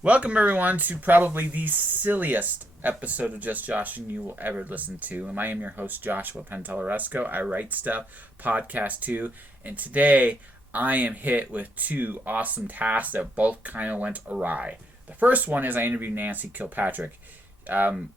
Welcome, everyone, to probably the silliest episode of Just Joshing you will ever listen to. And I am your host, Joshua Pantellaresco. I write stuff, podcast too, and today I am hit with two awesome tasks that both kind of went awry. The first one is I interviewed Nancy Kilpatrick. The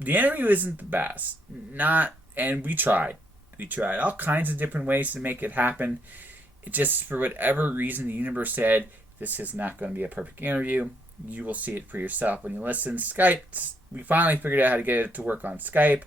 interview isn't the best, and we tried. We tried all kinds of different ways to make it happen. It just, for whatever reason, the universe said, this is not going to be a perfect interview. You will see it for yourself when you listen. Skype, we finally figured out how to get it to work on Skype.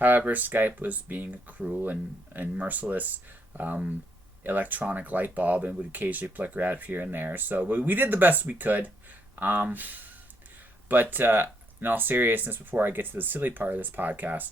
However, Skype was being a cruel and merciless electronic light bulb and would occasionally flicker out here and there. So we did the best we could. But in all seriousness, before I get to the silly part of this podcast,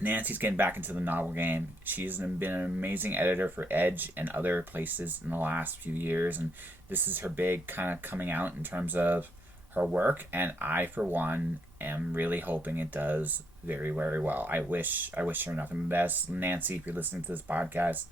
Nancy's getting back into the novel game. She's been an amazing editor for Edge and other places in the last few years, and this is her big kind of coming out in terms of her work. And I, for one, am really hoping it does very, very well. I wish her nothing but best. Nancy, if you're listening to this podcast,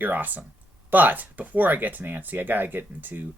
you're awesome. But before I get to Nancy, I gotta get into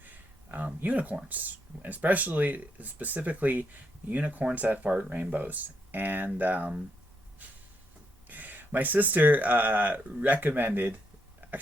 unicorns, specifically unicorns that fart rainbows. And my sister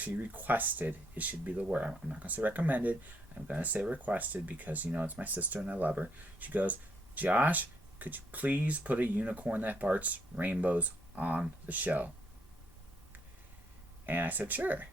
requested, it should be the word. I'm not going to say recommended, I'm going to say requested because, it's my sister and I love her. She goes, Josh, could you please put a unicorn that farts rainbows on the show? And I said, sure.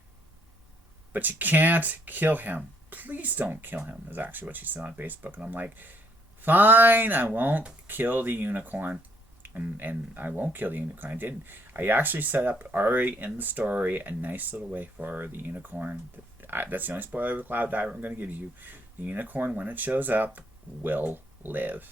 But you can't kill him. Please don't kill him, is actually what she said on Facebook. And I'm like, fine, I won't kill the unicorn. And I won't kill the unicorn. I didn't. I actually set up already in the story a nice little way for the unicorn. That's the only spoiler of the Cloud Diver I'm going to give you. The unicorn, when it shows up, will live.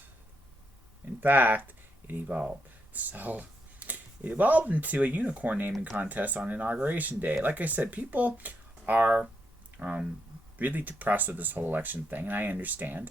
In fact, it evolved. So, it evolved into a unicorn naming contest on Inauguration Day. Like I said, people are really depressed with this whole election thing, and I understand.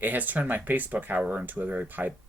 It has turned my Facebook, however, into a very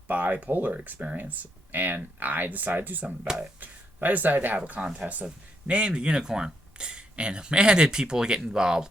bipolar experience, and I decided to do something about it. So I decided to have a contest of name the unicorn, and man, did people get involved.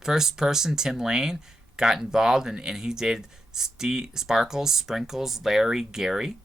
First person, Tim Lane, got involved, and he did Sparkles, Sprinkles, Larry, Gary,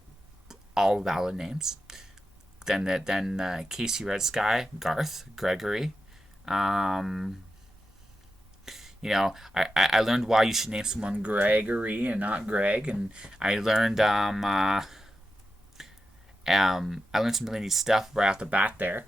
all valid names. Then Casey Red Sky, Garth, Gregory. I learned why you should name someone Gregory and not Greg, and I learned I learned some really neat stuff right off the bat there.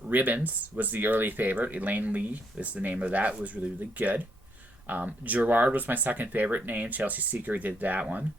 Ribbons was the early favorite. Elaine Lee is the name of that. It was really, really good. Gerard was my second favorite name. Chelsea Seeker did that one.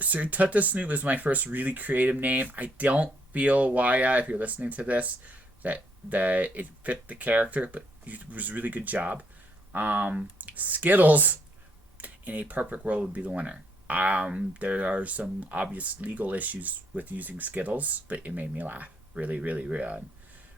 Sir Tutta Snoot was my first really creative name. I don't feel, Waya, if you're listening to this, that it fit the character, but it was a really good job. Skittles, in a perfect world, would be the winner. There are some obvious legal issues with using Skittles, but it made me laugh really, really, really,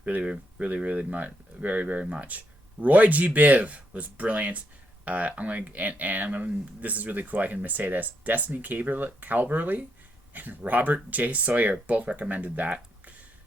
really, really, really much, very, very much. Roy G. Biv was brilliant. This is really cool. I can say this. Destiny Calverley and Robert J. Sawyer both recommended that.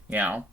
Then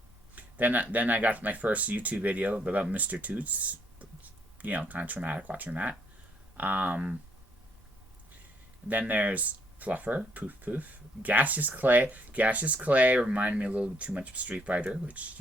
I got my first YouTube video about Mr. Toots. Kind of traumatic watching that. Then there's Fluffer, Poof Poof. Gaseous Clay. Gaseous Clay reminded me a little bit too much of Street Fighter, which,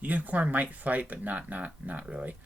Unicorn might fight, but not really.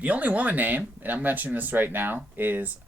The only woman name, and I'm mentioning this right now, is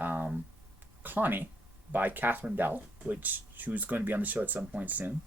Connie by Catherine Dell, who's going to be on the show at some point soon.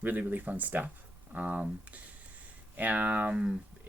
Really, really fun stuff.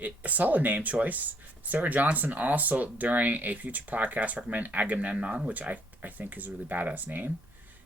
A solid name choice. Sarah Johnson also, during a future podcast, recommended Agamemnon, which I think is a really badass name.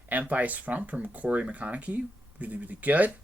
Emphire's Front from Corey McConaughey. Really, really good.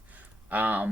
I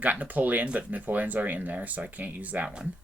got Napoleon, but Napoleon's already in there, so I can't use that one.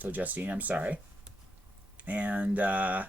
So Justine, I'm sorry. And I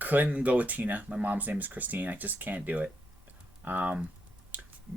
couldn't go with Tina. My mom's name is Christine. I just can't do it.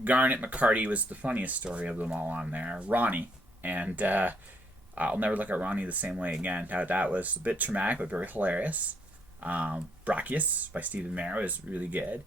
Garnet McCarty was the funniest story of them all on there. Ronnie. And I'll never look at Ronnie the same way again. That was a bit traumatic, but very hilarious. Brachius by Stephen Meyer is really good.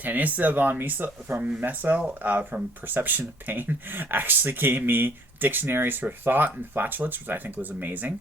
Tanissa von Miesel from Messel from Perception of Pain actually gave me dictionaries for thought and flatulence, which I think was amazing.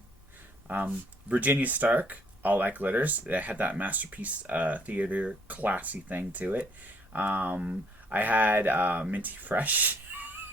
Virginia Stark, All That Glitters. It had that masterpiece theater classy thing to it. I had Minty Fresh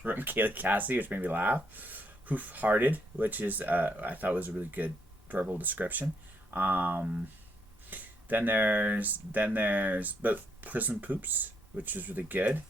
from Kaylee Cassidy, which made me laugh. Hoof Hearted, which is I thought was a really good verbal description. Then there's the Prison Poops, which is really good.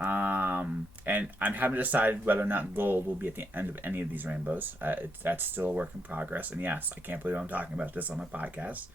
And I'm having to decide whether or not gold will be at the end of any of these rainbows. That's still a work in progress. And yes, I can't believe I'm talking about this on my podcast.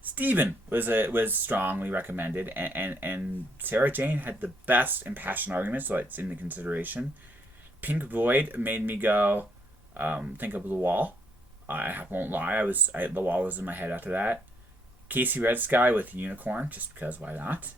Stephen was strongly recommended, and Sarah Jane had the best impassioned argument, so it's in the consideration. Pink Void made me go think of The Wall. I won't lie, The Wall was in my head after that. Casey Red Sky with Unicorn, just because why not?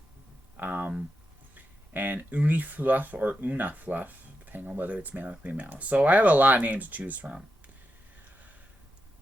And Uni Fluff or Una Fluff, depending on whether it's male or female. So I have a lot of names to choose from.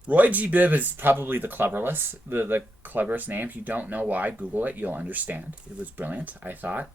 Roy G. Biv is probably the cleverest name. If you don't know why, Google it. You'll understand. It was brilliant, I thought.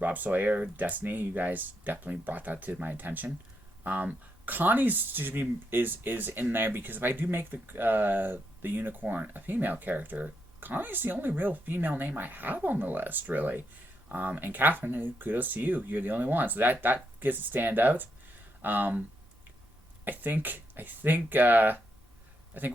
Rob Sawyer, Destiny, you guys definitely brought that to my attention. Connie's is in there because if I do make the unicorn a female character, Connie's the only real female name I have on the list, really. And Catherine, kudos to you. You're the only one, so that gets to stand out. I think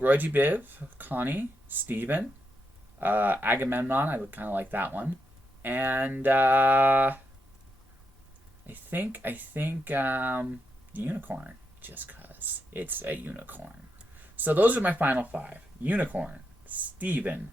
Roy G. Biv, Connie, Steven, Agamemnon, I would kind of like that one. And I think Unicorn, just because it's a unicorn. So those are my final 5. Unicorn, Steven,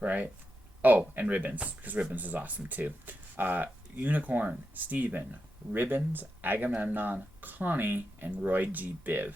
right? Oh, and Ribbons, because Ribbons is awesome too. Unicorn, Steven, Ribbons, Agamemnon, Connie, and Roy G. Biv.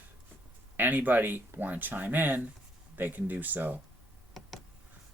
Anybody want to chime in, they can do so.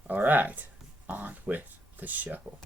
Alright, on with the show.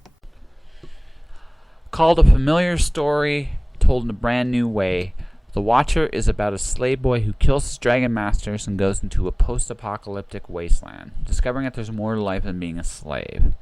Called A Familiar Story, told in a brand new way, The Watcher is about a slave boy who kills his dragon masters and goes into a post-apocalyptic wasteland, discovering that there's more to life than being a slave.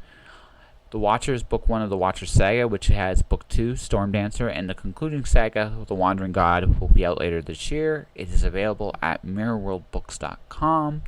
The Watcher is book 1 of the Watcher saga, which has book 2, Storm Dancer, and the concluding saga, The Wandering God, will be out later this year. It is available at mirrorworldbooks.com,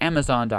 amazon.com.ca,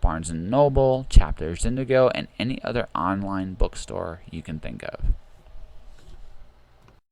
Barnes & Noble, Chapters Indigo, and any other online bookstore you can think of.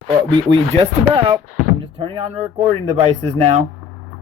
Well, we just about. I'm just turning on the recording devices now.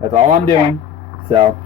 That's all I'm doing. So,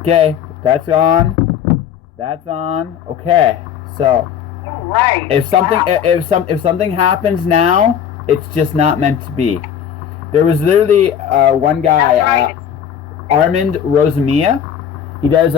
okay, that's on. That's on. Okay, so right. If something happens now, it's just not meant to be. There was literally one guy, right. Armand Rosamia. He does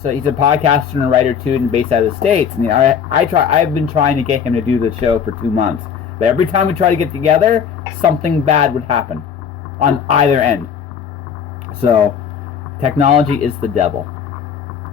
so he's a podcaster and a writer too, and based out of the States. And I've been trying to get him to do the show for 2 months, but every time we try to get together, something bad would happen on either end. So, technology is the devil.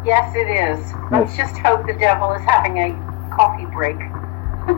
Yes, it is. Let's just hope the devil is having a coffee break.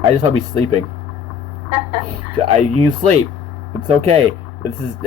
I just hope he's sleeping. You can sleep. It's okay.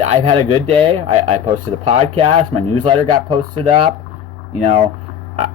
I've had a good day. I posted a podcast. My newsletter got posted up. You know,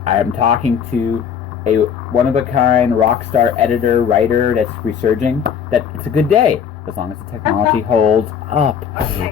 I'm talking to a one-of-a-kind rock star editor, writer that's researching. That it's a good day as long as the technology holds up. Okay.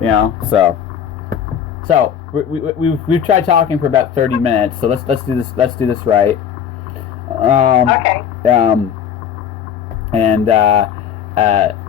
You know, so we've tried talking for about 30 minutes. So let's do this. Let's do this right. Okay.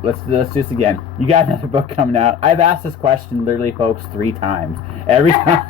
Let's do this again. You got another book coming out. I've asked this question literally, folks, 3 times. Every time.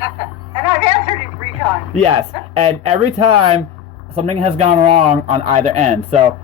And I've answered it 3 times. Yes, and every time something has gone wrong on either end. So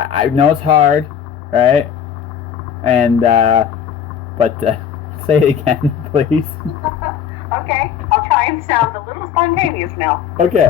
I know it's hard, right? And but say it again, please. Okay, I'll try and sound a little spontaneous now. Okay.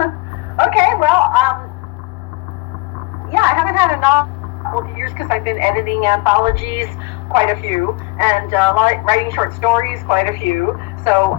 Okay. Well, yeah, I haven't had a couple of years because I've been editing anthologies, quite a few, and writing short stories, quite a few. So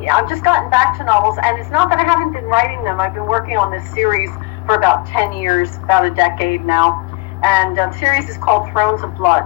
yeah, I've just gotten back to novels, and it's not that I haven't been writing them. I've been working on this series for about 10 years, about a decade now, and the series is called Thrones of Blood.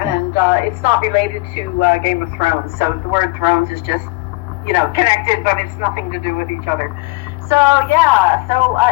And it's not related to Game of Thrones, so the word Thrones is just, connected, but it's nothing to do with each other. So yeah,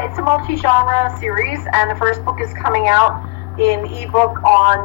it's a multi-genre series, and the first book is coming out in ebook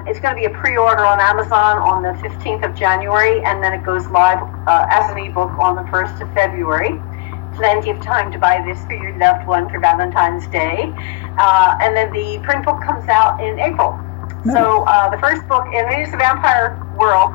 it's going to be a pre-order on Amazon on the 15th of January, and then it goes live as an ebook on the 1st of February. Plenty of time to buy this for your loved one for Valentine's Day. And then the print book comes out in April. Nice. So the first book, and it is a vampire world,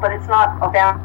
but it's not a vampire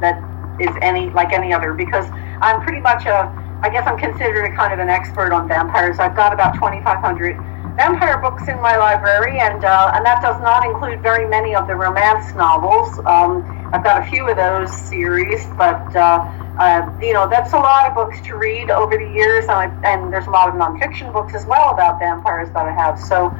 that is like any other, because I'm pretty much I guess I'm considered a kind of an expert on vampires. I've got about 2,500 vampire books in my library, and that does not include very many of the romance novels. I've got a few of those series, but that's a lot of books to read over the years, and there's a lot of nonfiction books as well about vampires that I have. So,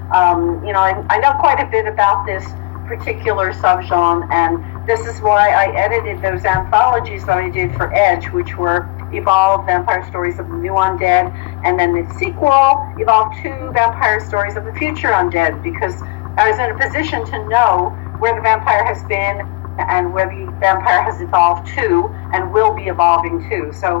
I know quite a bit about this particular subgenre, and this is why I edited those anthologies that I did for Edge, which were Evolved Vampire Stories of the New Undead, and then the sequel, Evolved 2 Vampire Stories of the Future Undead, because I was in a position to know where the vampire has been and where the vampire has evolved to and will be evolving to. So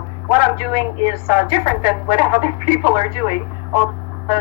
what I'm doing is different than what other people are doing. Although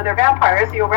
they're vampires, you'll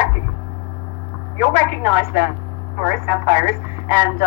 recognize them as vampires, and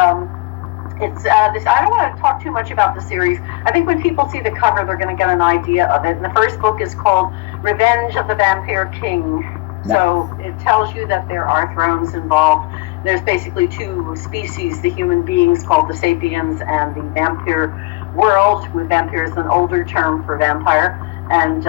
it's this. I don't want to talk too much about the series. I think when people see the cover, they're going to get an idea of it. And the first book is called Revenge of the Vampir King. Nice. So it tells you that there are thrones involved. There's basically two species, the human beings called the sapiens, and the vampire world, with vampire is an older term for vampire. And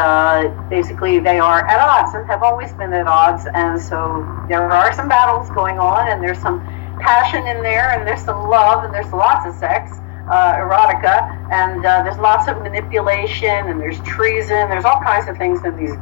basically they are at odds and have always been at odds. And so there are some battles going on, and there's some passion in there, and there's some love, and there's lots of sex, erotica, and there's lots of manipulation, and there's treason. There's all kinds of things in these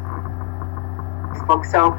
books. So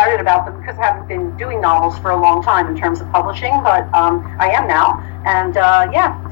I read about them because I haven't been doing novels for a long time in terms of publishing, but I am now. And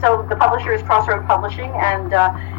so the publisher is Crossroad Publishing, and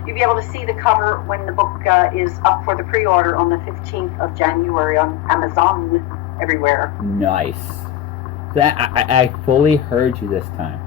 you'll be able to see the cover when the book is up for the pre-order on the 15th of January on Amazon everywhere. Nice. That I fully heard you this time,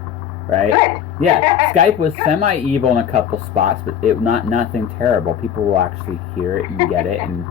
right? Good. Yeah, Skype was semi-evil in a couple spots, but nothing terrible. People will actually hear it and get it, and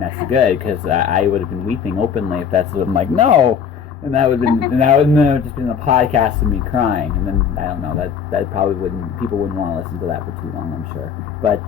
that's good, because I would have been weeping openly if that's what I'm like, no, and that would have just been a podcast of me crying, and then I don't know, that probably people wouldn't want to listen to that for too long, I'm sure. But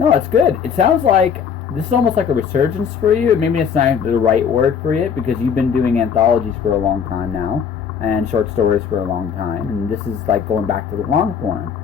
no, it's good. It sounds like this is almost like a resurgence for you. Maybe it's not the right word for it, because you've been doing anthologies for a long time now, and short stories for a long time, and this is like going back to the long form.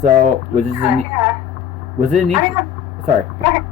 So was this sorry. Go ahead.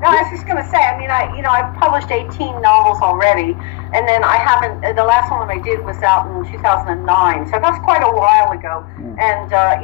No, I was just going to say, I've published 18 novels already, and then I haven't, the last one I did was out in 2009, so that's quite a while ago. And, I've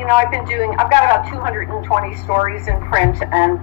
got about 220 stories in print, and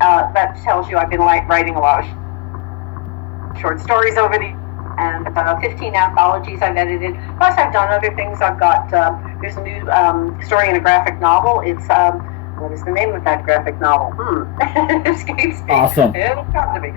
that tells you I've been writing a lot of short stories over and 15 anthologies I've edited. Plus I've done other things. I've got, there's a new story in a graphic novel. It's, what is the name of that graphic novel? It escapes me. Awesome. It'll come to me.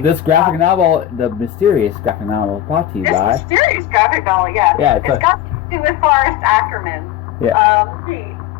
This graphic novel, the mysterious graphic novel, brought to you by... This mysterious graphic novel, yeah. It's got to do with Forrest Ackerman. Yeah.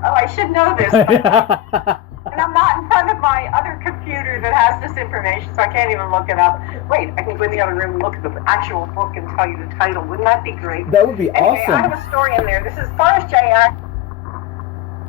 I should know this. And I'm not in front of my other computer that has this information, so I can't even look it up. Wait, I can go in the other room and look at the actual book and tell you the title. Wouldn't that be great? That would be awesome. I have a story in there. This is Forrest J.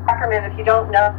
Ackerman, if you don't know.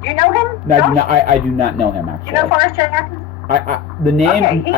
Do you know him? No, I do not know him, actually. You know Forrest J. Ackerman? The name... Okay,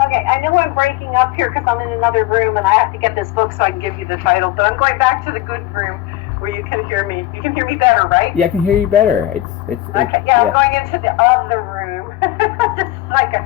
Okay, I know I'm breaking up here because I'm in another room and I have to get this book so I can give you the title, but I'm going back to the good room where you can hear me. You can hear me better, right? Yeah, I can hear you better. Okay, I'm going into the other room. It's like a,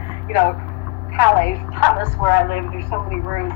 palace where I live. There's so many rooms.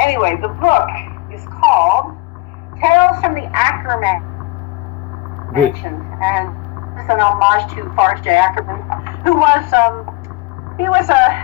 Anyway, the book is called Tales from the Ackerman Mansion, and it's an homage to Forrest J. Ackerman, who was,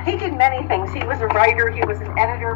he did many things. He was a writer, he was an editor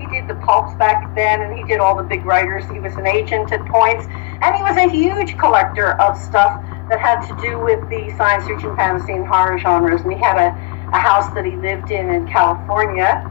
he did the pulps back then, and he did all the big writers. He was an agent at points, and he was a huge collector of stuff that had to do with the science fiction, fantasy, and horror genres. And he had a house that he lived in California,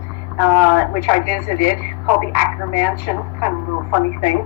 which I visited, called the Acker Mansion, kind of a little funny thing.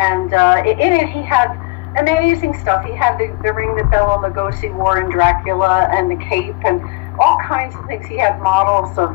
And in it, he had amazing stuff. He had the ring that Bela Lugosi wore in Dracula, and the cape, and all kinds of things. He had models of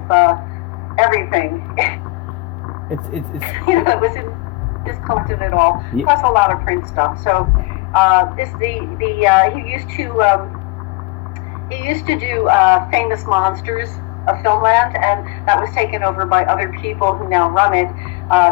everything. It's It was in just collected it all. Yeah. Plus a lot of print stuff. So he used to do Famous Monsters of Filmland, and that was taken over by other people who now run it.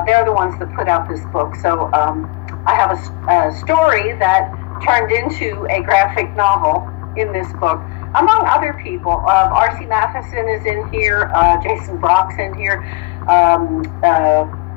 They're the ones that put out this book. So I have a story that turned into a graphic novel in this book, among other people. R.C. Matheson is in here. Jason Brock's in here.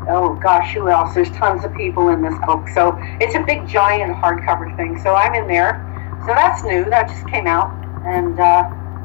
Oh gosh, who else? There's tons of people in this book. So it's a big, giant hardcover thing. So I'm in there. So that's new. That just came out. And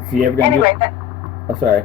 so you ever gonna anyway. Oh, sorry.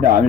No, I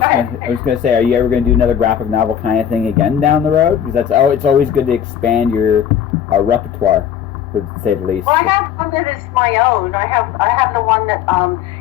was gonna say, are you ever gonna do another graphic novel kind of thing again down the road? Because it's always good to expand your repertoire, to say the least. Well, I have one that is my own. I have the one that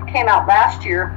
came out last year.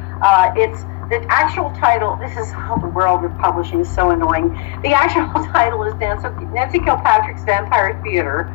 It's the actual title. This is how the world of publishing is so annoying. The actual title is Nancy Kilpatrick's Vampire Theater,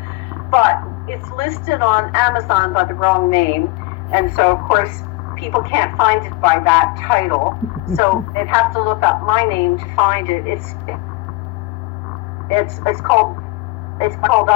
but it's listed on Amazon by the wrong name, and so of course people can't find it by that title. So they'd have to look up my name to find it. It's called A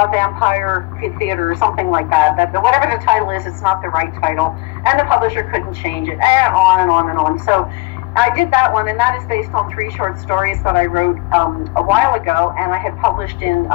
Vampire Theater or something like that. Whatever the title is, it's not the right title, and the publisher couldn't change it, and on and on and on. So I did that one, and that is based on 3 short stories that I wrote a while ago, and I had published in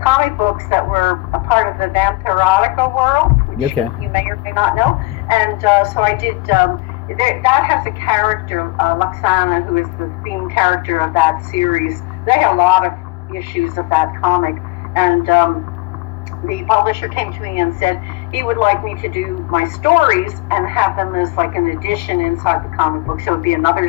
comic books that were a part of the Vampirotica world, which you may or may not know. And so I did. That has a character, Luxana, who is the theme character of that series. They had a lot of issues of that comic, and the publisher came to me and said he would like me to do my stories and have them as like an addition inside the comic book, so it would be another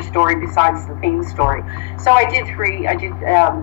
story besides the theme story. So I did 3. I did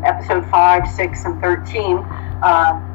episode 5, 6, and 13,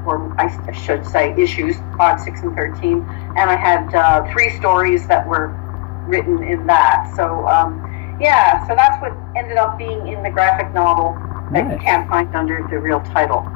or I should say issues 5, 6, and 13, and I had 3 stories that were written in that. So yeah, so that's what ended up being in the graphic novel that you can't find under the real title.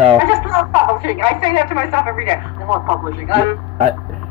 So I just love publishing. I say that to myself every day. I love publishing.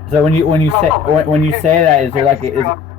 So when you say that, is there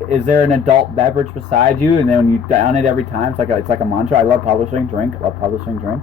is there an adult beverage beside you, and then when you down it every time, it's like a mantra? I love publishing. Drink. I love publishing. Drink.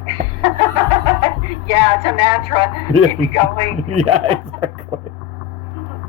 Yeah, it's a mantra. Keep me going. Yeah, exactly.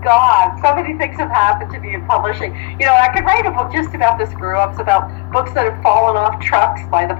God, so many things have happened to me in publishing. You know, I could write a book just about the screw-ups, about books that have fallen off trucks by the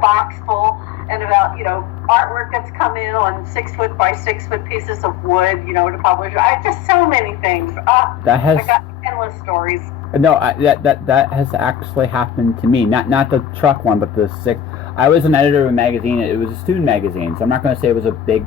box full, and about, you know, artwork that's come in on 6 foot by 6 foot pieces of wood, you know, to publish. Just so many things. I got endless stories. No, that has actually happened to me. Not the truck one, but the 6. I was an editor of a magazine. It was a student magazine, so I'm not going to say it was a big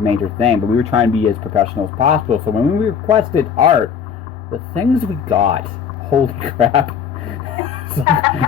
major thing, but we were trying to be as professional as possible. So when we requested art, the things we got, holy crap!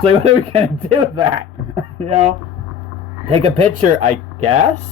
So what are we going to do with that? You know, take a picture, I guess.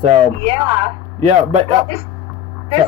So yeah, but well, this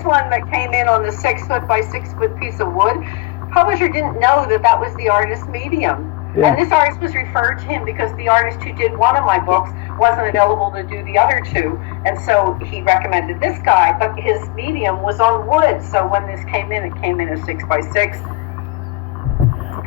one that came in on the 6 foot by 6 foot piece of wood, publisher didn't know that was the artist's medium. Yeah. And this artist was referred to him because the artist who did one of my books wasn't available to do the other 2. And so he recommended this guy, but his medium was on wood. So when this came in, it came in as 6 by 6.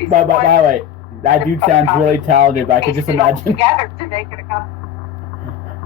By the way, that dude sounds really talented, but I could just imagine. Together to make it a copy.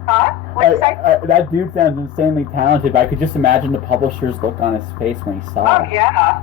Huh? What'd you say? That dude sounds insanely talented, but I could just imagine the publisher's look on his face when he saw it. Oh, yeah.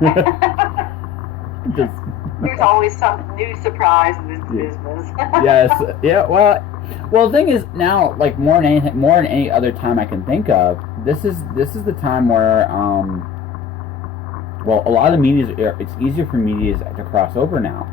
There's always some new surprise in this business. Yes. Yeah. Well, the thing is now, like more than any other time I can think of, this is the time where a lot of media, it's easier for media to cross over now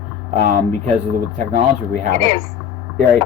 because of the technology we have. It is. Right.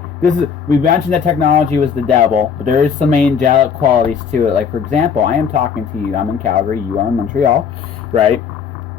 We mentioned that technology was the devil, but there is some angelic qualities to it. Like, for example, I am talking to you. I'm in Calgary. You are in Montreal, right?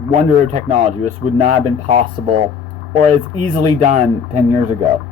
Wonder of technology. This would not have been possible or as easily done 10 years ago.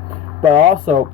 But also,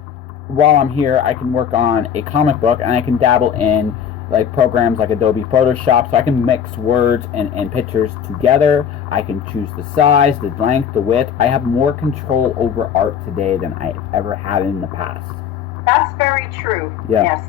while I'm here, I can work on a comic book, and I can dabble in like programs like Adobe Photoshop, so I can mix words and pictures together. I can choose the size, the length, the width. I have more control over art today than I ever had in the past. That's very true. Yeah. Yes.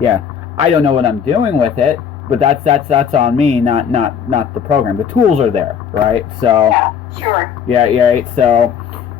Yeah. I don't know what I'm doing with it, but that's on me, not the program. The tools are there, right? So Yeah, sure. yeah, right. So,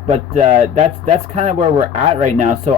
but that's kind of where we're at right now. So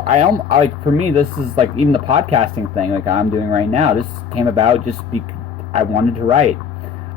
like for me, this is like even the podcasting thing, like I'm doing right now. This came about just because I wanted to write.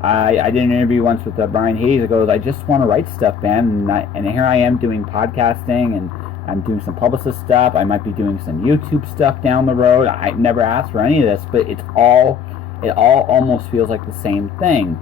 I did an interview once with Brian Hayes. It goes, I just want to write stuff, man, and here I am doing podcasting, and I'm doing some publicist stuff. I might be doing some YouTube stuff down the road. I never asked for any of this, but it all almost feels like the same thing.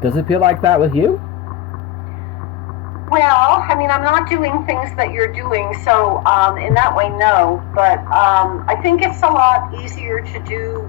Does it feel like that with you? Well, I mean, I'm not doing things that you're doing, so in that way, no. But I think it's a lot easier to do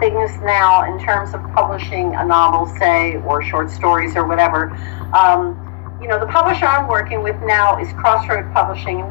things now in terms of publishing a novel, say, or short stories or whatever. The publisher I'm working with now is Crossroad Publishing, and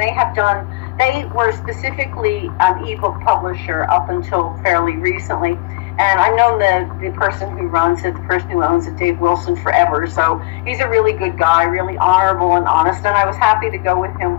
they were specifically an ebook publisher up until fairly recently. And I've known the person who runs it, the person who owns it, Dave Wilson, forever. So he's a really good guy, really honorable and honest. And I was happy to go with him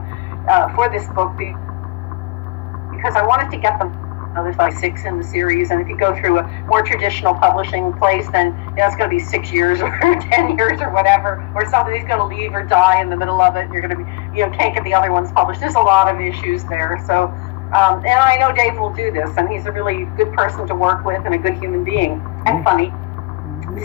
for this book because I wanted to get them. There's like 6 in the series, and if you go through a more traditional publishing place, then it's going to be 6 years or 10 years or whatever, or somebody's going to leave or die in the middle of it, and you're going to be, can't get the other ones published. There's a lot of issues there. So, and I know Dave will do this, and he's a really good person to work with and a good human being and funny.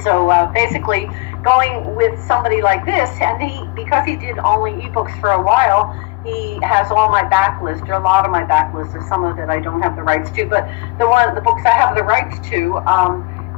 So basically, going with somebody like this, and because he did only ebooks for a while, he has all my backlist, or a lot of my backlist. There's some of it I don't have the rights to, but the books I have the rights to,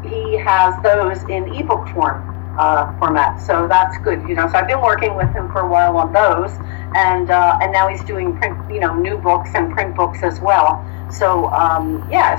he has those in ebook format. So that's good, So I've been working with him for a while on those, and now he's doing print, new books and print books as well. So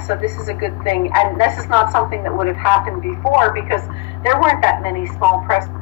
so this is a good thing, and this is not something that would have happened before because there weren't that many small presses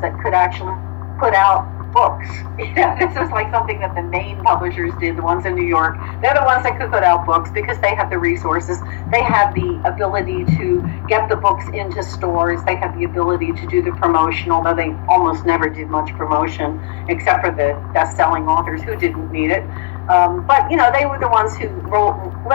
that could actually put out books. This is like something that the main publishers did, the ones in New York. They're the ones that could put out books because they have the resources. They have the ability to get the books into stores. They have the ability to do the promotion, although they almost never did much promotion, except for the best-selling authors who didn't need it. But they were the ones who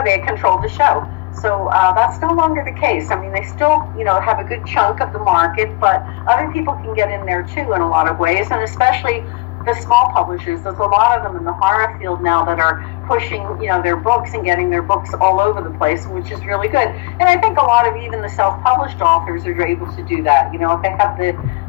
they controlled the show. So that's no longer the case. I mean, they still, have a good chunk of the market, but other people can get in there too in a lot of ways, and especially the small publishers. There's a lot of them in the horror field now that are pushing, their books and getting their books all over the place, which is really good. And I think a lot of even the self-published authors are able to do that. If they have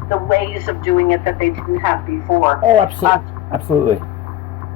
the ways of doing it that they didn't have before. Oh, absolutely.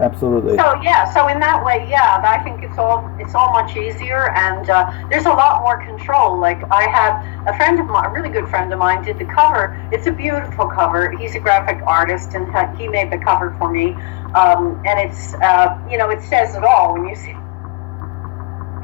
Absolutely. So in that way, I think it's all much easier, and there's a lot more control. Like I have a friend of mine, a really good friend of mine, did the cover. It's a beautiful cover. He's a graphic artist, and he made the cover for me. And it's it says it all when you see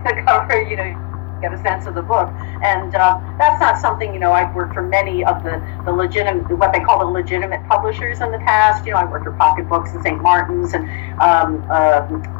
the cover. You get a sense of the book, and that's not something I've worked for many of the legitimate, what they call the legitimate publishers in the past. I worked for Pocket Books and St. Martin's and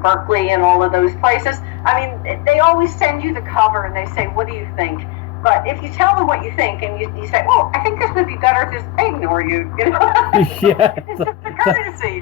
Berkeley and all of those places. I mean, they always send you the cover and they say, "What do you think?" But if you tell them what you think and you say, "Oh, I think this would be better if this," they ignore you. Yeah. It's just a courtesy,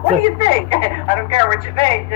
What do you think? I don't care what you think,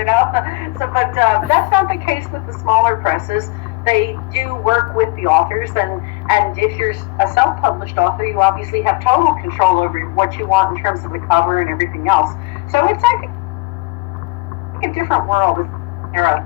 So, but that's not the case with the smaller presses. They do work with the authors, and if you're a self-published author, you obviously have total control over what you want in terms of the cover and everything else. So it's like a different world, era.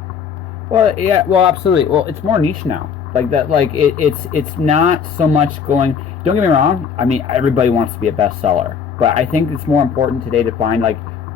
Well, yeah, well, absolutely. Well, it's more niche now. Like that, it's not so much going. Don't get me wrong. I mean, everybody wants to be a bestseller, but I think it's more important today to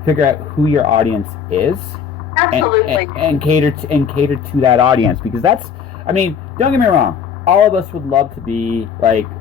figure out who your audience is. Absolutely. And cater to that audience, because that's. I mean, don't get me wrong. All of us would love to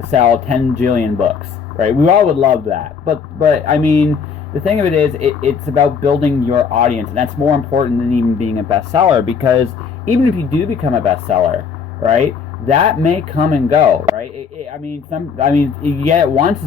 sell 10 jillion books, right? We all would love that. But I mean, the thing of it is, it's about building your audience, and that's more important than even being a bestseller. Because even if you do become a bestseller, right, that may come and go, right? You get it once.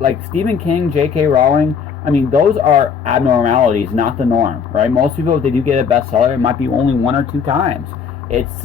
Like Stephen King, J.K. Rowling. I mean, those are abnormalities, not the norm, right? Most people, if they do get a bestseller, it might be only 1 or 2 times. It's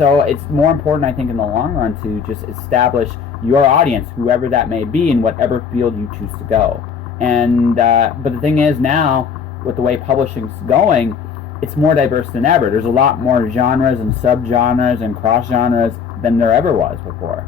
more important, I think, in the long run to just establish your audience, whoever that may be, in whatever field you choose to go. And but the thing is now, with the way publishing's going, it's more diverse than ever. There's a lot more genres and subgenres and cross genres than there ever was before,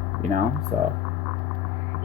so.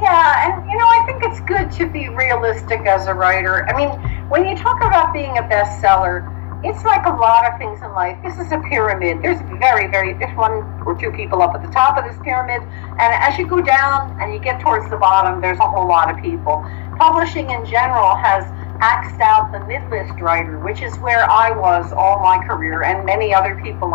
Yeah, and I think it's good to be realistic as a writer. I mean, when you talk about being a bestseller, it's like a lot of things in life. This is a pyramid. There's there's one or two people up at the top of this pyramid, and as you go down and you get towards the bottom, there's a whole lot of people. Publishing in general has axed out the mid-list writer, which is where I was all my career, and many other people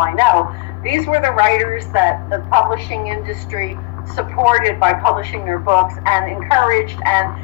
I know. These were the writers that the publishing industry supported by publishing their books and encouraged, and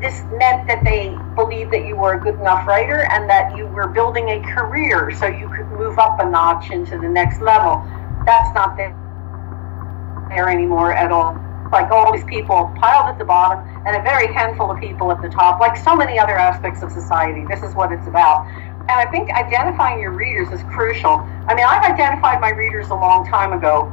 this meant that they believed that you were a good enough writer and that you were building a career so you could move up a notch into the next level. That's not there anymore at all. Like all these people piled at the bottom and a very handful of people at the top, like so many other aspects of society. This is what it's about. And I think identifying your readers is crucial. I mean, I've identified my readers a long time ago,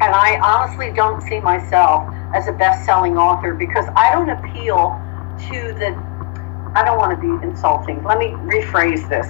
and I honestly don't see myself as a best-selling author because I don't appeal to I don't want to be insulting. Let me rephrase this.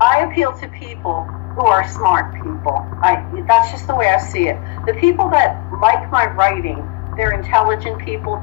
I appeal to people who are smart people. That's just the way I see it. The people that like my writing, they're intelligent people,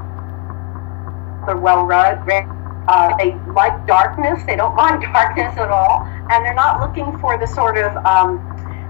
they're well-read, they like darkness, they don't mind darkness at all, and they're not looking for the sort of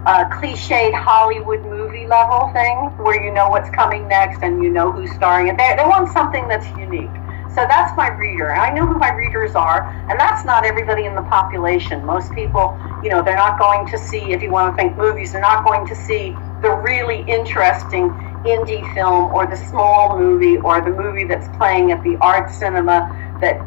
cliched Hollywood movie level thing where you know what's coming next and you know who's starring it. They want something that's unique. So that's my reader, and I know who my readers are, and that's not everybody in the population. Most people, they're not going to see, if you want to think movies, they're not going to see the really interesting indie film or the small movie or the movie that's playing at the art cinema that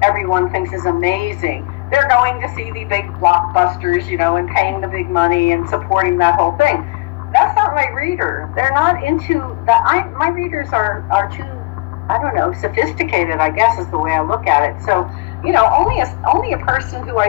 everyone thinks is amazing. They're going to see the big blockbusters, and paying the big money and supporting that whole thing. That's not my reader. They're not into that. My readers are too, I don't know, sophisticated, I guess is the way I look at it. So, only a person who I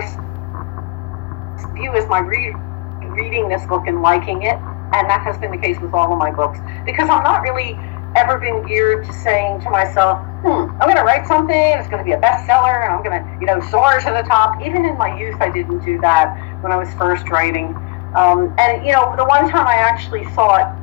view as my reading this book and liking it, and that has been the case with all of my books, because I'm not really ever been geared to saying to myself, I'm going to write something, it's going to be a bestseller, and I'm going to, soar to the top. Even in my youth, I didn't do that when I was first writing. And, the one time I actually thought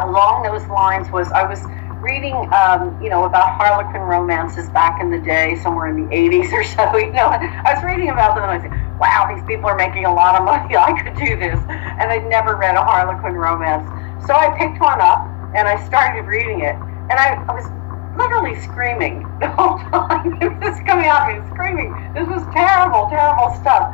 along those lines was I was reading, about Harlequin romances back in the day, somewhere in the 80s or so. I was reading about them and I said, wow, these people are making a lot of money. I could do this. And I'd never read a Harlequin romance. So I picked one up and I started reading it. And I was literally screaming the whole time. It was just coming out of me screaming. This was terrible, terrible stuff.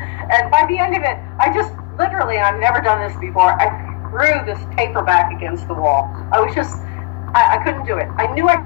And by the end of it, I just literally, and I've never done this before, I threw this paperback against the wall. I was just, I couldn't do it. I knew I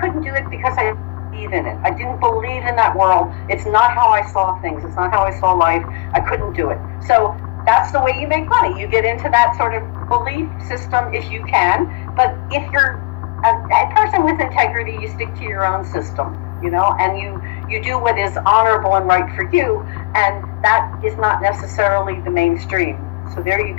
couldn't do it because I didn't believe in it. I didn't believe in that world. It's not how I saw things. It's not how I saw life. I couldn't do it. So that's the way you make money. You get into that sort of belief system if you can. But if you're a person with integrity, you stick to your own system, and you do what is honorable and right for you, and that is not necessarily the mainstream. So there you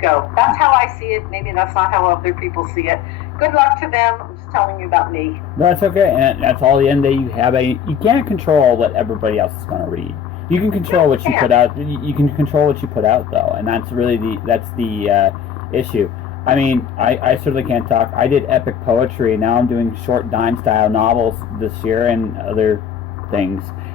go. That's how I see it. Maybe that's not how other people see it. Good luck to them. I'm just telling you about me. No, that's okay. And that's all the end of the day. You can't control what everybody else is going to read. You can control what you put out. You can control what you put out, though, and that's really the issue. I mean, I certainly can't talk. I did epic poetry, and now I'm doing short dime-style novels this year and other things.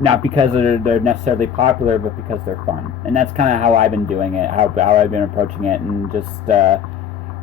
Not because they're necessarily popular, but because they're fun. And that's kind of how I've been doing it, how I've been approaching it, and just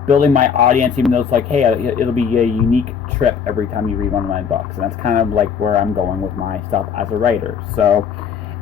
building my audience, even though it's like, hey, it'll be a unique trip every time you read one of my books. And that's kind of like where I'm going with my stuff as a writer. So,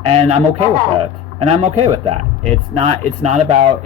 and I'm okay with that. And I'm okay with that. It's not about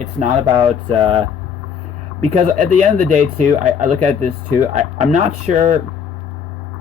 because at the end of the day, too, I look at this, too, I'm not sure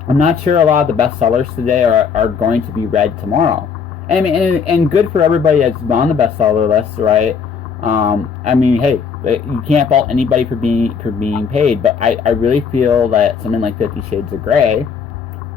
a lot of the bestsellers today are going to be read tomorrow. I mean, and good for everybody that's on the bestseller list, right? I mean, hey, you can't fault anybody for being paid, but I really feel that something like 50 Shades of Grey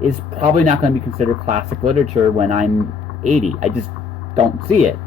is probably not going to be considered classic literature when I'm 80. I just don't see it.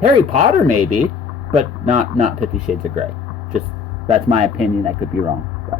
Harry Potter maybe, but not 50 Shades of Grey. Just, that's my opinion. I could be wrong, but,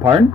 Pardon?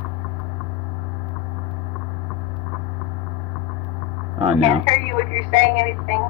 gone now. Can't hear you if you're saying anything.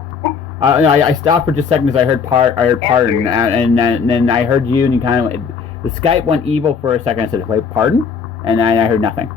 I stopped for just a second because I heard pardon, and then I heard you, and you kind of, the Skype went evil for a second. I said, wait, pardon? And I heard nothing.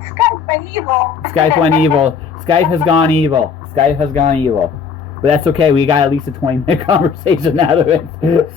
Skype went evil. Skype went evil. Skype has gone evil. Skype has gone evil. But that's okay. We got at least a 20-minute conversation out of it.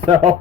So,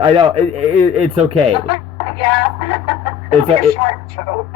I know, it's okay. Yeah. It's a short show.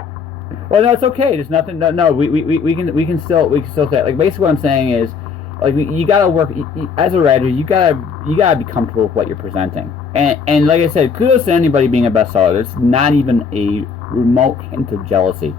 Well, no, it's okay. There's nothing. No, we can still say it. Like, basically what I'm saying is, like, you gotta work as a writer. You gotta be comfortable with what you're presenting. And like I said, kudos to anybody being a bestseller. There's not even a remote hint of jealousy.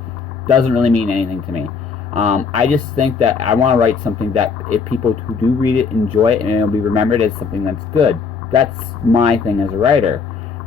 Doesn't really mean anything to me. I just think that I want to write something that if people who do read it enjoy it, and it'll be remembered as something that's good. That's my thing as a writer.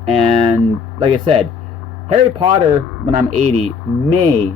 And like I said, Harry Potter, when I'm 80, may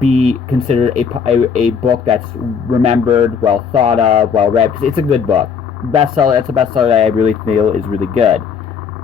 be considered a book that's remembered, well thought of, well read. It's a good book. Bestseller. It's a bestseller that I really feel is really good.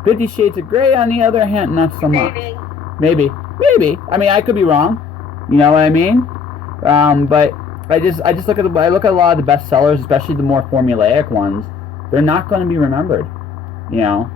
50 Shades of Grey, on the other hand, not so much. Maybe. I mean, I could be wrong. You know what I mean? But I just look at a lot of the bestsellers, especially the more formulaic ones. They're not going to be remembered. You know,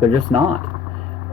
they're just not.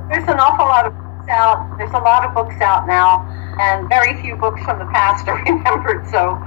There's an awful lot of books out. There's a lot of books out now, and very few books from the past are remembered. So,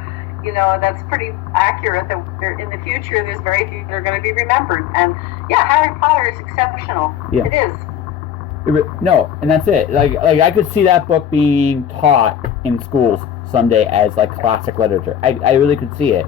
you know, that's pretty accurate. That in the future, there's very few that are going to be remembered. And yeah, Harry Potter is exceptional. Yeah. It is. No, and that's it. Like I could see that book being taught in schools someday as like classic literature. I really could see it.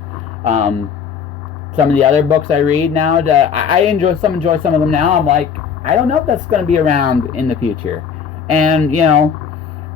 Some of the other books I read now, I enjoy some of them now. I'm like, I don't know if that's going to be around in the future. And you know,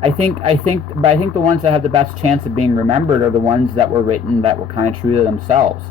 I think the ones that have the best chance of being remembered are the ones that were written that were kind of true to themselves.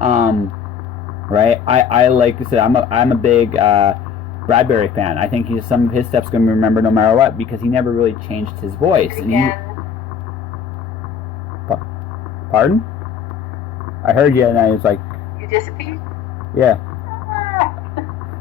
Right? I like I said, I'm a big Bradbury fan. I think some of his stuff's going to be remembered no matter what because he never really changed his voice. Pardon? I heard you, and I was like, you disappeared? Yeah.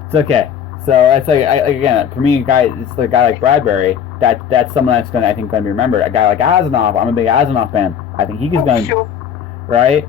It's okay. So it's like again, for me, it's a guy like Bradbury. That's someone that's going to be remembered. A guy like Asimov. I'm a big Asimov fan. I think he's going to, right?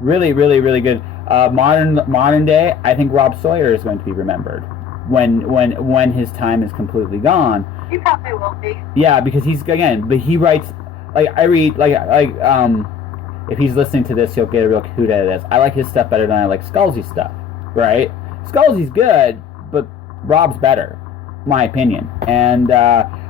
Really, really, really good. Modern day, I think Rob Sawyer is going to be remembered when his time is completely gone. He probably will be. Yeah, because but he writes like I read if he's listening to this, he'll get a real hoot out of this. I like his stuff better than I like Scalzi's stuff, right? Scalzi's good, but Rob's better, my opinion. And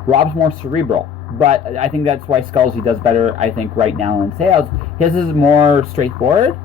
Rob's more cerebral. But I think that's why Scalzi does better, I think, right now in sales. His is more straightforward,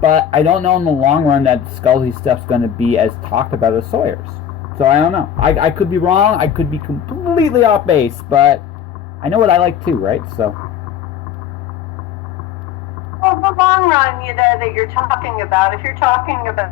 but I don't know in the long run that Scalzi's stuff's going to be as talked about as Sawyer's. So I don't know. I could be wrong. I could be completely off base, but I know what I like too, right? So... Well, the long run, that you're talking about, if you're talking about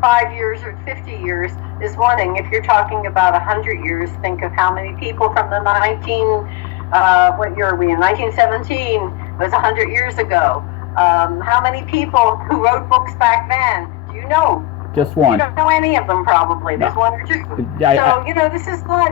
5 years or 50 years, is one thing. If you're talking about 100 years, think of how many people from the what year are we in? 1917 was 100 years ago. How many people who wrote books back then? Do you know? Just one. You don't know any of them, probably. There's one or two. This is not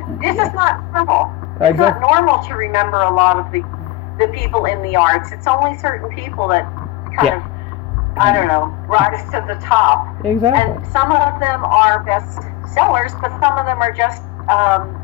normal. It's not normal to remember a lot of the people in the arts. It's only certain people that kind of, I don't know, rise to the top. Exactly. And some of them are best sellers, but some of them are just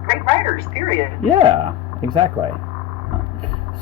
great writers, period. Yeah, exactly.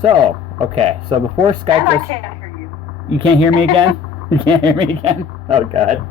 So, okay. So before Skype... And I can't hear you. You can't hear me again? You can't hear me again? Oh, God.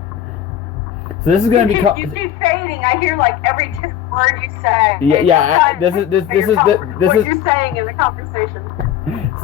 So this is going to be... You keep fading. I hear like every word you say. Yeah. This is what you're saying in the conversation.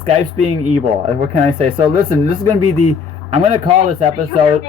Skype's being evil. What can I say? So listen, this is going to be I'm going to call this episode...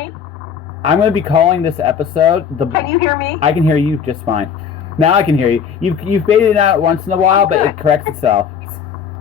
I'm going to be calling this episode... Can you hear me? I can hear you just fine. Now I can hear you. You've faded out once in a while, but it corrects itself.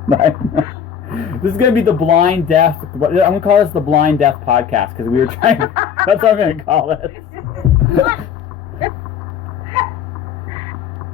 This is going to be the blind deaf... I'm going to call this the blind deaf podcast, because we were trying... That's what I'm going to call it.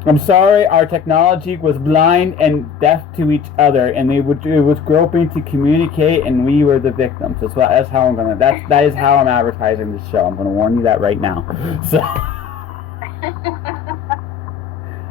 I'm sorry, our technology was blind and deaf to each other, and it was groping to communicate, and we were the victims. That's how I'm gonna. That is how I'm advertising this show. I'm gonna warn you that right now. So,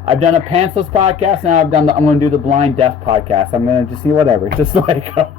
I've done a pantsless podcast. Now I'm going to do the blind deaf podcast. I'm going to just see whatever, just the way it goes.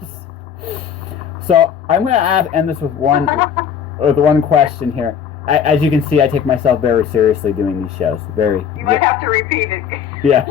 So I'm going to end this with one question here. As you can see, I take myself very seriously doing these shows. You might have to repeat it. Yeah.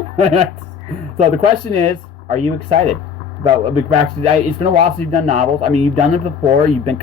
So the question is, are you excited about back to? It's been a while since you've done novels. I mean, you've done it before. You've been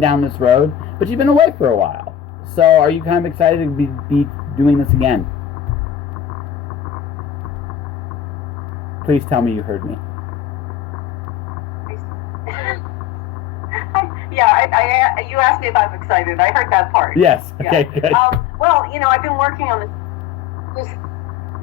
down this road, but you've been away for a while. So are you kind of excited to be doing this again? Please tell me you heard me. Yeah, you asked me if I'm excited. I heard that part. Yes. Okay, good. Well, I've been working on this.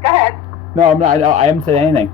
Go ahead. No, I'm not. I haven't said anything.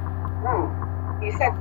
You said.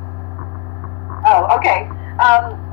Oh, okay.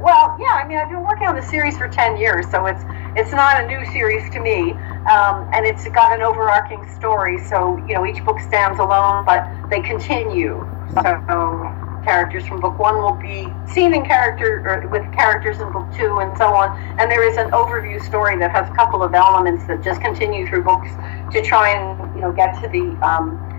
Well, yeah. I mean, I've been working on the series for 10 years, so it's not a new series to me, and it's got an overarching story. So each book stands alone, but they continue. So characters from book 1 will be seen with characters in book 2, and so on. And there is an overview story that has a couple of elements that just continue through books to try and get to the.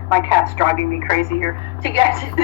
My cat's driving me crazy here. To get to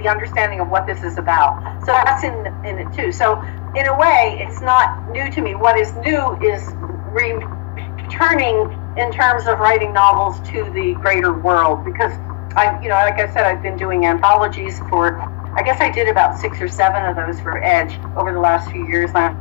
the understanding of what this is about. So that's in it too. So in a way, it's not new to me. What is new is returning in terms of writing novels to the greater world, because like I said, I've been doing anthologies for, I guess I did about 6 or 7 of those for Edge over the last few years. And I've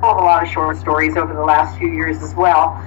told a lot of short stories over the last few years as well.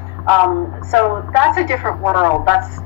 So that's a different world. That's,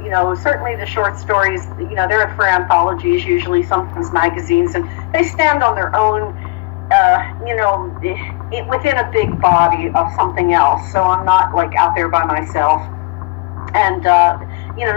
certainly the short stories, they're for anthologies, usually sometimes magazines, and they stand on their own, within a big body of something else. So I'm not like out there by myself. And,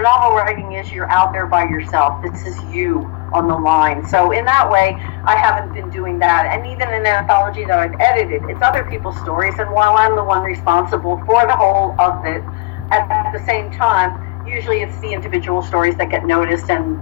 novel writing is you're out there by yourself. This is you on the line. So in that way, I haven't been doing that. And even in an anthology that I've edited, it's other people's stories. And while I'm the one responsible for the whole of it, at the same time, usually it's the individual stories that get noticed and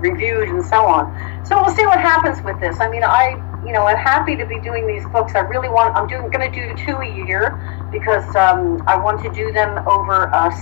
reviewed and so on. So we'll see what happens with this. I mean, I'm happy to be doing these books. I'm going to do 2 a year because I want to do them over a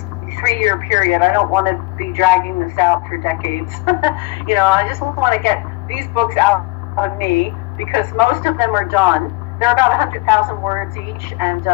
3-year period. I don't want to be dragging this out for decades. I just want to get these books out of me because most of them are done. They're about 100,000 words each, and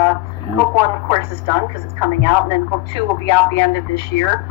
book 1, of course, is done because it's coming out, and then book 2 will be out the end of this year,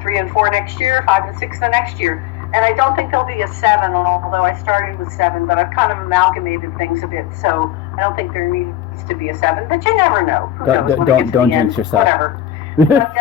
3 and 4 next year, 5 and 6 the next year. And I don't think there'll be a 7, although I started with 7, but I've kind of amalgamated things a bit, so I don't think there needs to be a 7, but you never know. Who knows? Don't jinx yourself. Whatever. But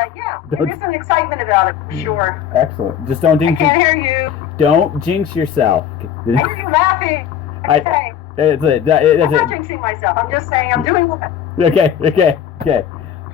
there is an excitement about it, for sure. Excellent. Just don't jinx. I can't hear you. Don't jinx yourself. I hear you laughing. I'm not jinxing myself. I'm just saying I'm doing what. Okay.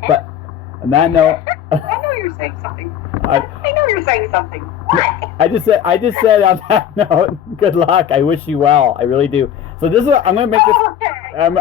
But on that note, I know you're saying something. I know you're saying something. What? I just said on that note, good luck. I wish you well. I really do. So this is what I'm going to make this. Okay. I'm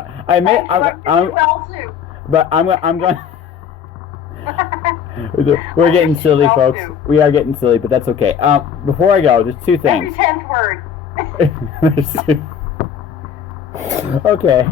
well too. But I'm going. We're getting silly, folks. We are getting silly, but that's okay. Before I go, there's 2 things. Every 10th word. Okay.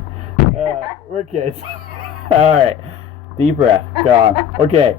We're kids. All right. Deep breath. Go on. Okay.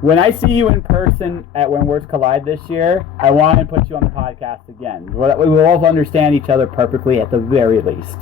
When I see you in person at When Worlds Collide this year, I want to put you on the podcast again. We will both understand each other perfectly at the very least.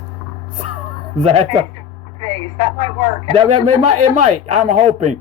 That might work. It might. I'm hoping.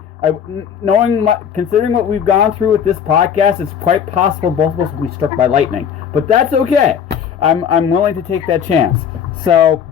Considering what we've gone through with this podcast, it's quite possible both of us will be struck by lightning. But that's okay. I'm willing to take that chance. So,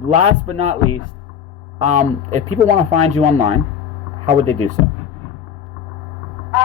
last but not least, if people want to find you online, how would they do so?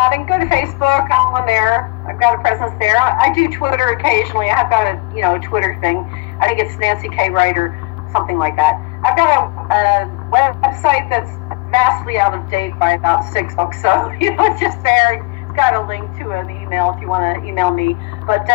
They can go to Facebook. I'm on there. I've got a presence there. I do Twitter occasionally. I've got a Twitter thing. I think it's Nancy K. Writer, something like that. I've got a website that's vastly out of date by about 6 books, so it's just there. It's got a link to an email if you want to email me. But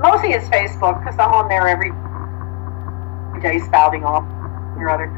mostly it's Facebook because I'm on there every day spouting off or other.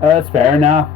That's fair enough.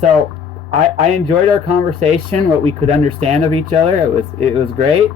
So I enjoyed our conversation, what we could understand of each other. It was great.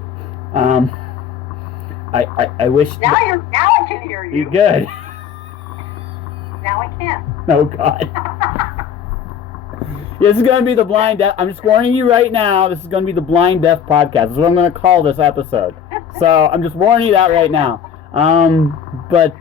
I wish. Now I can hear you. You're good. Now I can't. Oh God. This is going to be the Blind Deaf. I'm just warning you right now. This is going to be the Blind Deaf podcast. This is what I'm going to call this episode. So I'm just warning you that right now. And the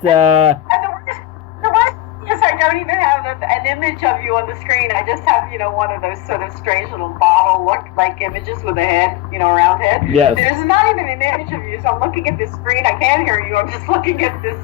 worst is I don't even have an image of you on the screen. I just have, one of those sort of strange little bottle look-like images with a head, a round head. Yes. There's not even an image of you, so I'm looking at this screen. I can't hear you. I'm just looking at this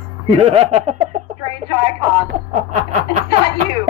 strange icon. It's not you.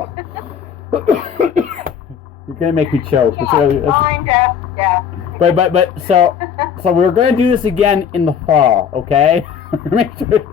You're gonna make me choke. Blind, deaf, yeah. But so we're gonna do this again in the fall, okay? Make sure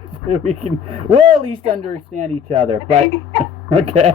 we'll at least understand each other. But okay.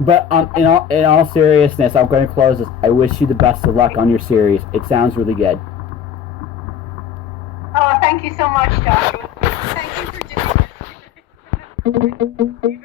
But in all seriousness, I'm going to close this. I wish you the best of luck on your series. It sounds really good. Oh, thank you so much, Joshua. Thank you for doing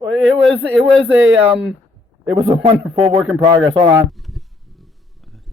this. It was a wonderful work in progress. Hold on.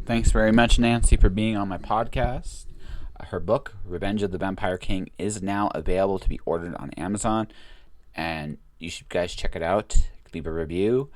Thanks very much, Nancy, for being on my podcast. Her book, Revenge of the Vampire King, is now available to be ordered on Amazon, and you should guys check it out. Leave a review.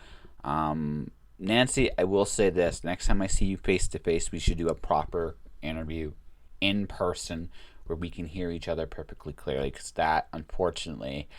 Nancy, I will say this: next time I see you face to face, we should do a proper interview in person where we can hear each other perfectly clearly. Because that, unfortunately,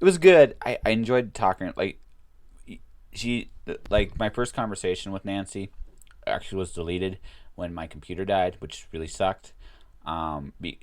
it was good. I enjoyed talking. My first conversation with Nancy actually was deleted when my computer died, which really sucked.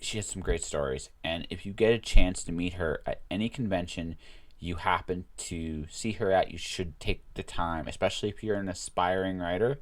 She has some great stories, and if you get a chance to meet her at any convention you happen to see her at, you should take the time, especially if you're an aspiring writer.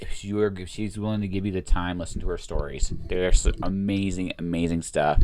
If she's willing to give you the time, listen to her stories. There's some amazing stuff.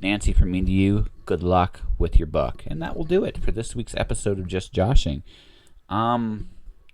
Nancy, from me to you, good luck with your book. And that will do it for this week's episode of Just Joshing.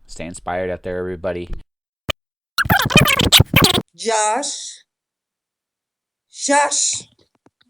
Stay inspired out there, everybody. Josh.